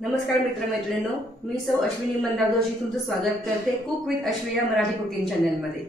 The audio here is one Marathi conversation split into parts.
नमस्कार मित्रमैत्रिणींनो, मी सौ अश्विनी मंदार जोशी तुमचं स्वागत करते कुक विथ अश्विनी या मराठी कुकिंग चॅनलमध्ये।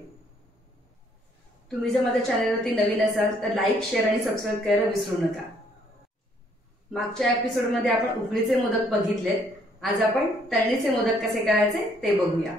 तुम्ही जर माझ्या चॅनलवरती नवीन असाल तर लाईक, शेअर आणि सबस्क्राइब करायला विसरू नका। मागच्या एपिसोडमध्ये आपण उकडीचे मोदक बघितलेत। आज आपण तळणीचे मोदक कसे करायचे ते बघूया।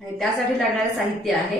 आणि त्यासाठी लागणारे साहित्य आहे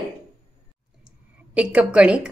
1 कप कणिक,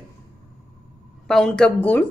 पाऊण कप गूळ,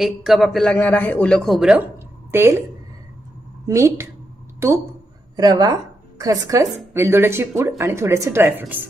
1 कप आपल्याला लागणार आहे ओलं खोबरं, तेल, मीठ, तूप, रवा, खसखस, वेलदोड्याची पूड आणि थोडेसे ड्रायफ्रुट्स।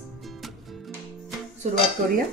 सुरुवात करूया।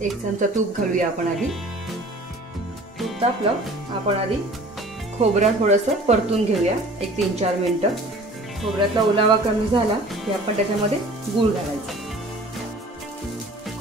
एक चमचा तूप घालूया आपण आधी। तूप तापलं आपण आधी खोबरं थोडंसं परतून घेऊया 1-3-4 मिनिटं। खोबऱ्यातला ओलावा कमी झाला की आपण त्याच्यामध्ये गूळ घालायचा।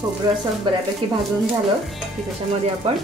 खोबरं असं बऱ्यापैकी भाजून झालं की त्याच्यामध्ये आपण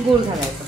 गूळ घालायचा।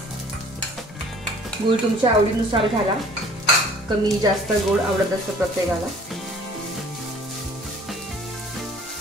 गूळ तुमच्या आवडीनुसार घाला, कमी जास्त गोड आवडत असतं प्रत्येकाला।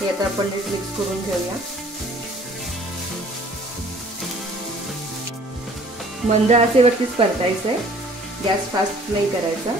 हे आता आपण नीट मिक्स करून घेऊया। मंद आचेवरतीच परतायचंय, गॅस फास्ट नाही करायचा।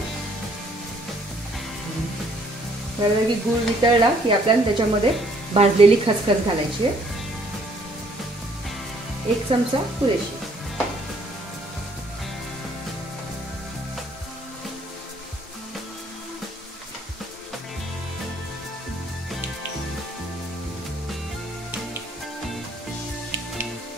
त्यावेळी गूळ वितळला की आपल्याला त्याच्यामध्ये भाजलेली खसखस घालायची आहे, 1 चमचा पुरेशी।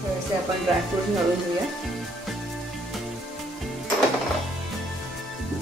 थोडेसे आपण ड्रायफ्रूट्स घालून घेऊया।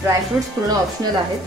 ड्रायफ्रुट्स पूर्ण ऑप्शनल आहेत,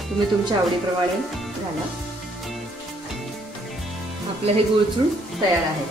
तुम्ही तुमच्या आवडीप्रमाणे घाला। आपलं हे गुळचूर्ण तयार आहे।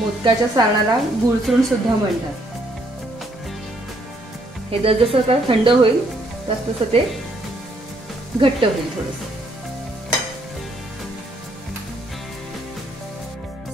मोदकाच्या सारणाला गुळचूर्ण सुद्धा म्हणतात। हे जसं थंड होईल तसं ते घट्ट होईल थोडंसं।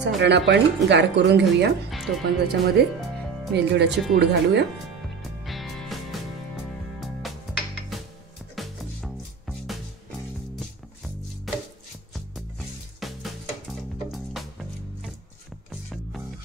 सारण आपण गार करून घेऊया, तो पण त्याच्यामध्ये वेलदोड्याची पूड घालूया।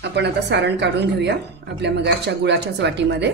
आपण आता सारण काढून घेऊया आपल्या मगाच्या गुळाच्याच वाटीमध्ये।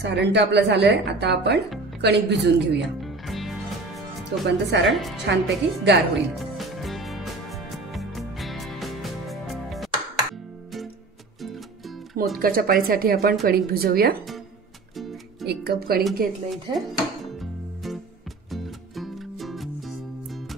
सारण तर आपलं झालंय, आता आपण कणिक भिजवून घेऊया, तोपर्यंत सारण छानपैकी गार होईल। मोदकाच्या पाईसाठी आपण कणिक भिजवूया। 1 कप कणिक घेतलं इथे,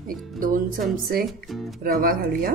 1-2 चमचे रवा घालूया,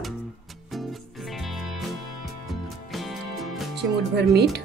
चिमूटभर मीठ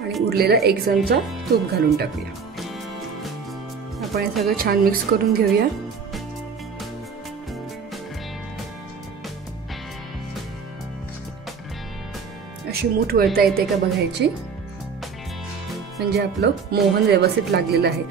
आणि उरलेला 1 चमचा तूप घालून टाकूया। आपण हे सगळं छान मिक्स करून घेऊया। अशी मूठ वळता येते का बघायची, म्हणजे आपलं मोहन व्यवस्थित लागलेलं आहे।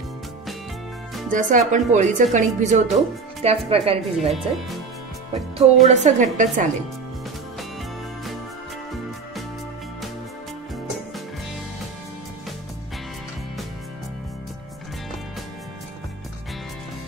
जसं आपण पोळीचं कणिक भिजवतो त्याच प्रकारे भिजवायचं, पण थोडंसं घट्ट चालेल।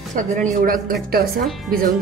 साधारण एवढा घट्ट असा भिजवून,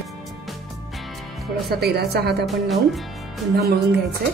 थोडासा तेलाचा हात आपण लावून पुन्हा मळून घ्यायचंय।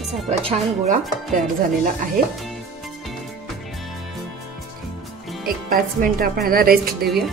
असा आपला छान गोळा तयार झालेला आहे। 1-5 मिनिटं आपण याला रेस्ट देऊया।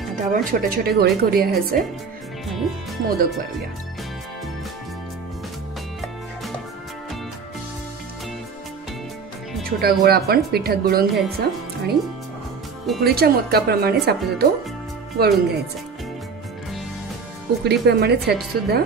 आता आपण छोटे छोटे गोळे करूया ह्याचे आणि मोदक वळूया। छोटा गोळा आपण पिठात बुडवून घ्यायचा आणि उकडीच्या मोदकाप्रमाणेच आपल्याला तो वळून घ्यायचा। उकडीप्रमाणेच ह्याची सुद्धा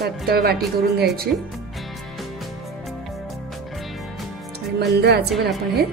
पातळ वाटी करून घ्यायची आणि मंद आचेवर आपण हे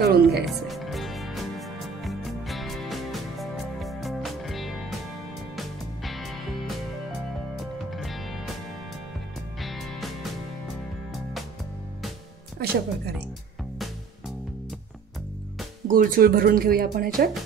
तळून घ्यायचं. अशा प्रकारे गुळचूळ भरून घेऊया आपण ह्याच्यात.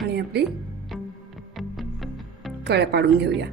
आणि आपली कळ्या पाडून घेऊया.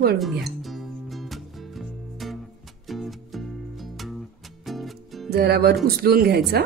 वळून घ्या. जरा वर उचलून घ्यायचा.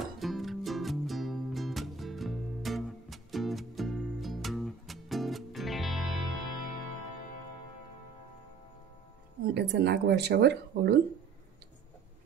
त्याचं नाक वरच्यावर ओढून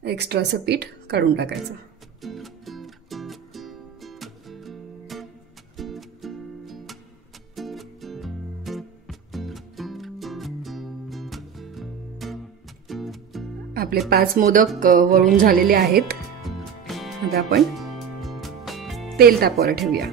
एक्स्ट्राचं पीठ काढून टाकायचं. आपले 5 मोदक वळून झालेले आहेत. आता आपण तेल तापवायला ठेवूया.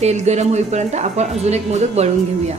तेल गरम होईपर्यंत आपण अजून एक मोदक वळून घेऊया.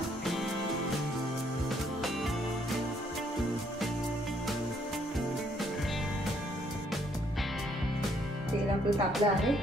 तेल आपलं तापलं आहे.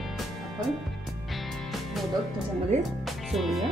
आपण मोदक त्याच्यामध्ये सोडूया.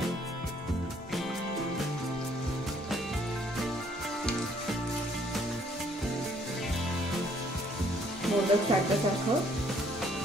मोदक सारखं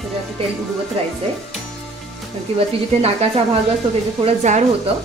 त्याच्यात तेल उडवत राहायचंय. कारण की वरती जिथे नाकाचा भाग असतो त्याचे थोडं जाड होतं,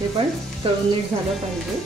ते पण तळून नीट झालं पाहिजे.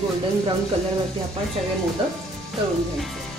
गोल्डन ब्राऊन कलरवरती आपण सगळे मोदक तळून घ्यायचे.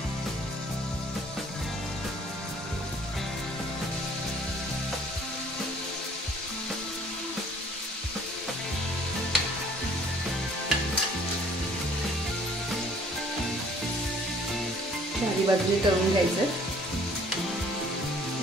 चारी बाजूने तळून घ्यायचं.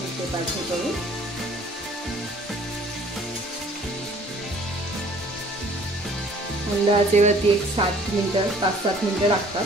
इथे पाठे करून मंद आचेवरती एक 5-7 मिनिटं लागतात.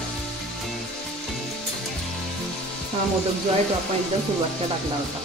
हा मोदक जो आहे तो आपण एकदम सुरुवातीला टाकला होता.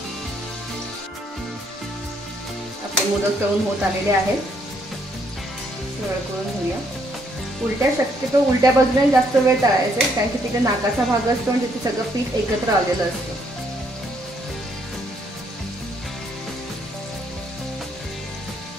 आपले मोदक तळून होत आलेले आहेत. सरळ करून घेऊया. शक्यतो उलट्या बाजूने जास्त वेळ तळायचे, कारण की तिथे नाकाचा भाग असतो आणि तिथे सगळं पीठ एकत्र आलेलं असतं.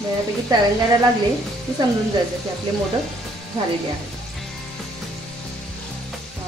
बऱ्यापैकी तरंगायला लागले की समजून जायचं की आपले मोदक झालेले आहेत.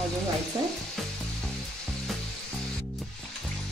अजून व्हायचं.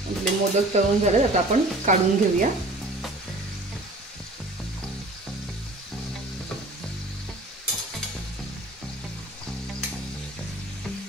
आपले मोदक तळून झाले. आता आपण काढून घेऊया.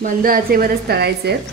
मंद आचेवरच तळायचे आहेत.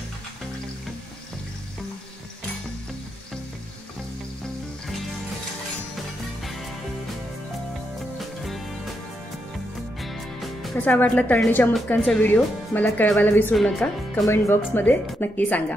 कसा वाटला तळणीच्या मोदकांचा व्हिडिओ मला कळवायला विसरू नका. कमेंट बॉक्समध्ये नक्की सांगा.